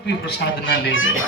कोई प्रसाद ना ले गए,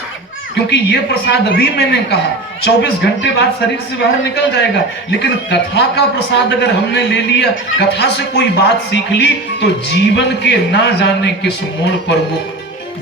क्योंकि ये प्रसाद अभी मैंने कहा 24 घंटे बाद शरीर से बाहर निकल जाएगा, लेकिन कथा का प्रसाद अगर हमने ले लिया, कथा से कोई बात सीख ली, तो जीवन के ना जाने किस मोड़ पर वो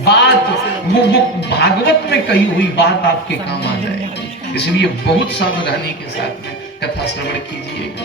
बात, वो भागवत में कही हुई बात आपके काम आ जाएगी। इसलिए बहुत सावधानी के साथ में कथा श्रवण कीजिएगा।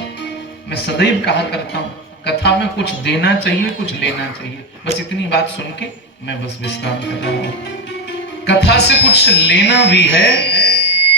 मैं सदैव कहा करता हूं, कथा में कुछ देना चाहिए, कुछ लेना चाहिए। बस इतनी बात सुन के मैं बस विश्राम कर रहा हूं। कथा से कुछ लेना भी है,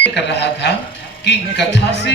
कर रहा था कि कथा से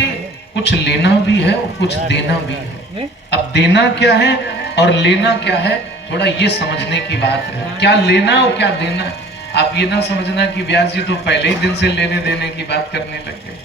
कुछ लेना भी है और कुछ देना भी है। अब देना क्या है और लेना क्या है, थोड़ा ये समझने की बात है। क्या लेना और क्या देना। आप ये ना समझना कि व्यास जी तो पहले ही दिन से लेने देने की बात करने लग गए।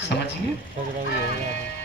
समझिए,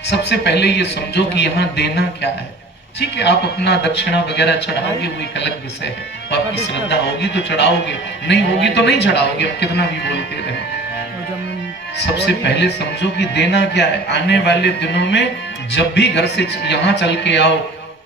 सबसे पहले ये समझो कि यहाँ देना क्या है। ठीक है, आप अपना दक्षिणा वगैरह चढ़ाओगे, वो एक अलग विषय है। तो आपकी श्रद्धा होगी तो चढ़ाओगे, नहीं होगी तो नहीं चढ़ाओगे, आप कितना भी बोलते रहे। सबसे पहले समझो कि देना क्या है। आने वाले दिनों में जब भी घर से यहाँ चल के आओ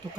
तो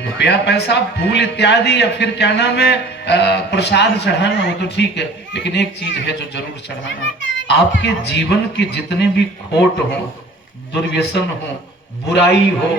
रुपया पैसा फूल इत्यादि या फिर क्या नाम है प्रसाद चढ़ाना हो तो ठीक है, लेकिन एक चीज है जो जरूर चढ़ाना, आपके जीवन के जितने भी खोट हो, दुर्व्यसन हो, बुराई हो,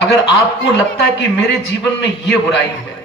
अगर आपको लगता है कि मेरे जीवन में ये बुराई है,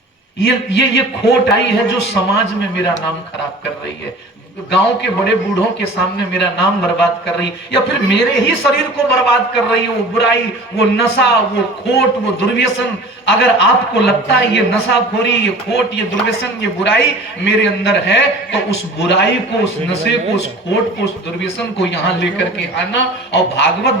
ये खोट आई है जो समाज में मेरा नाम खराब कर रही है, गांव के बड़े बूढ़ों के सामने मेरा नाम बर्बाद कर रही, या फिर मेरे ही शरीर को बर्बाद कर रही है, वो बुराई, वो नशा, वो खोट, वो दुर्व्यसन, अगर आपको लगता है ये नशाखोरी, ये खोट, ये दुर्व्यसन, ये बुराई मेरे अंदर है, तो उस बुराई को, उस नशे को, उस खोट को, उस दुर्व्यसन को यहां लेकर के आना और भागवत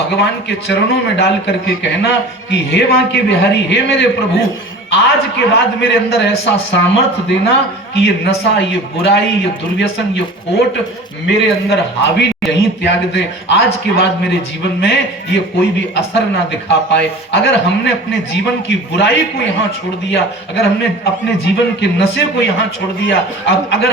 भगवान के चरणों में डाल करके कहना कि हे बांके बिहारी, हे मेरे प्रभु, आज के बाद मेरे अंदर ऐसा सामर्थ्य देना कि ये नशा, ये बुराई, ये दुर्व्यसन, ये खोट मेरे अंदर हावी नहीं त्याग दे। आज के बाद मेरे जीवन में ये कोई भी असर ना दिखा पाए। अगर हमने अपने जीवन की बुराई को यहाँ छोड़ दिया, अगर हमने अपने जीवन के नशे को यहाँ छोड़ दिया, अगर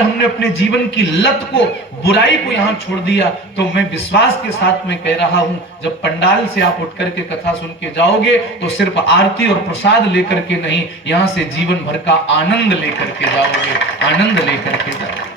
हमने अपने जीवन की लत को, बुराई को यहाँ छोड़ दिया, तो मैं विश्वास के साथ में कह रहा हूं, जब पंडाल से आप उठ करके कथा सुन के जाओगे तो सिर्फ आरती और प्रसाद लेकर के नहीं, यहां से जीवन भर का आनंद लेकर के जाओगे, आनंद लेकर के जाओगे।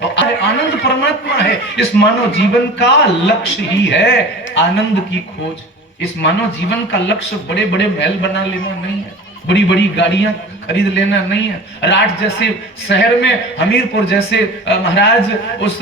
और आनंद परमात्मा है। इस मानव जीवन का लक्ष्य ही है आनंद की खोज। इस मानव जीवन का लक्ष्य बड़े बड़े महल बना लेना नहीं है, बड़ी बड़ी गाड़ियां खरीद लेना नहीं है, राठ जैसे शहर में, हमीरपुर जैसे महाराज उस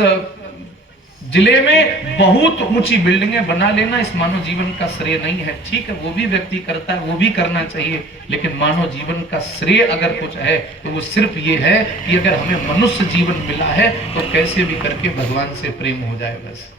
जिले में बहुत ऊंची बिल्डिंगें बना लेना इस मानव जीवन का श्रेय नहीं है। ठीक है, वो भी व्यक्ति करता है, वो भी करना चाहिए, लेकिन मानव जीवन का श्रेय अगर कुछ है तो वो सिर्फ ये है कि अगर हमें मनुष्य जीवन मिला है तो कैसे भी करके भगवान से प्रेम हो जाए, बस,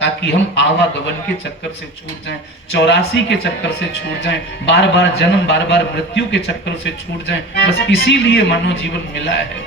ताकि हम आवागमन के चक्कर से छूट जाएं, 84 के चक्कर से छूट जाएं, बार बार जन्म, बार बार मृत्यु के चक्कर से छूट जाएं। बस इसीलिए मानव जीवन मिला है।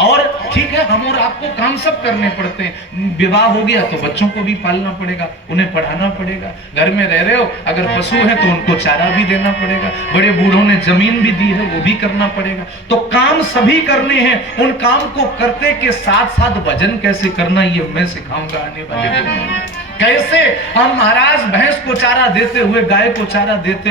और ठीक है, हम और आपको काम सब करने पड़ते हैं। विवाह हो गया तो बच्चों को भी पालना पड़ेगा, उन्हें पढ़ाना पड़ेगा, घर में रह रहे हो अगर पशु है तो उनको चारा भी देना पड़ेगा, बड़े बूढ़ों ने जमीन भी दी है वो भी करना पड़ेगा। तो काम सभी करने हैं। उन काम को करते के साथ साथ भजन कैसे करना ये मैं सिखाऊंगा आने वाले दिनों में। कैसे हम महाराज भैंस को चारा देते हुए, गाय को चारा देते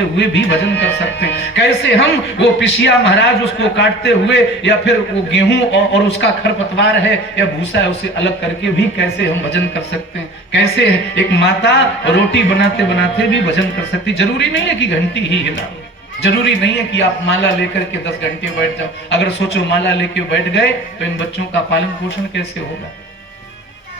हुए भी भजन कर सकते हैं। कैसे हम वो पिसिया महाराज उसको काटते हुए, या फिर वो गेहूं और उसका खरपतवार है या भूसा है उसे अलग करके भी कैसे हम भजन कर सकते हैं। कैसे एक माता रोटी बनाते बनाते भी भजन कर सकती। जरूरी नहीं है कि घंटी ही हिलाओ, जरूरी नहीं है कि आप माला लेकर के 10 घंटे बैठ जाओ। अगर सोचो माला लेके बैठ गए तो इन बच्चों का पालन पोषण कैसे होगा,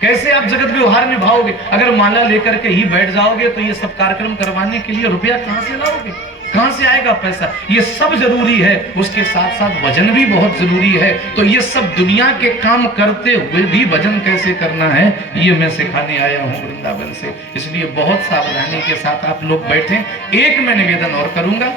कैसे आप जगत व्यवहार निभाओगे। अगर माला लेकर के ही बैठ जाओगे तो ये सब कार्यक्रम करवाने के लिए रुपया कहां से लाओगे, कहां से आएगा पैसा। ये सब जरूरी है, उसके साथ साथ भजन भी बहुत जरूरी है। तो ये सब दुनिया के काम करते हुए भी भजन कैसे करना है ये मैं सिखाने आया हूं वृंदावन से। इसलिए बहुत सावधानी के साथ आप लोग बैठे। एक मैं निवेदन और करूंगा,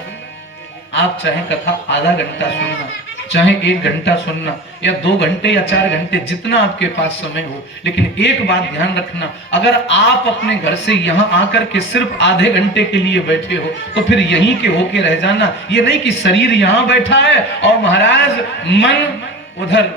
आप चाहे कथा आधा घंटा सुनना, चाहे 1 घंटा सुनना, या 2 घंटे या 4 घंटे, जितना आपके पास समय हो, लेकिन एक बात ध्यान रखना, अगर आप अपने घर से यहाँ आकर के सिर्फ आधे घंटे के लिए बैठे हो तो फिर यहीं के होके रह जाना। ये नहीं कि शरीर यहाँ बैठा है और महाराज मन उधर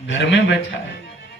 घर में बैठा है,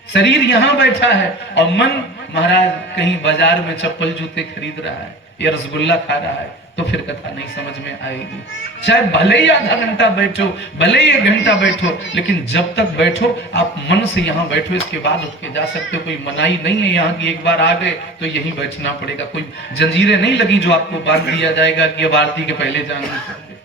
शरीर यहाँ बैठा है और मन महाराज कहीं बाजार में चप्पल जूते खरीद रहा है या रसगुल्ला खा रहा है। तो फिर कथा नहीं समझ में आएगी। चाहे भले ही आधा घंटा बैठो, भले ही 1 घंटा बैठो, लेकिन जब तक बैठो आप मन से यहाँ बैठो, इसके बाद उठ के जा सकते हो। कोई मनाही नहीं है यहाँ की एक बार आ गए तो यहीं बैठना पड़ेगा। कोई जंजीरें नहीं लगी जो आपको बांध दिया जाएगा कि अब आरती के पहले जाना नहीं सकते।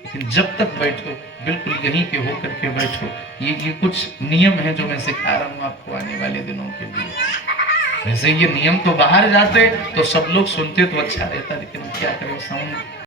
लेकिन जब तक बैठो बिल्कुल यहीं के होकर के बैठो। ये कुछ नियम है जो मैं सिखा रहा हूँ आपको आने वाले दिनों के लिए। वैसे ये नियम तो बाहर जाते तो सब लोग सुनते तो अच्छा रहता, लेकिन क्या करें, साउंड